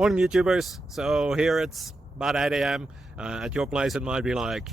Morning YouTubers. So here it's about 8 a.m. At your place it might be like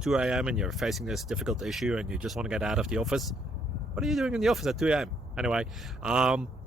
2 a.m. and you're facing this difficult issue and you just want to get out of the office. What are you doing in the office at 2 a.m.? Anyway,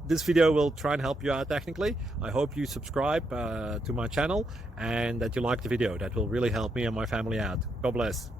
this video will try and help you out technically. I hope you subscribe to my channel and that you like the video. That will really help me and my family out. God bless.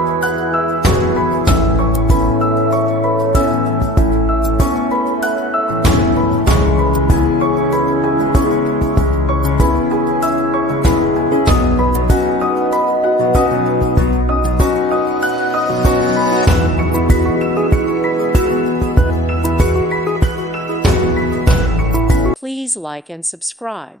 Please like and subscribe.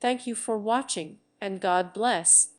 Thank you for watching, and God bless.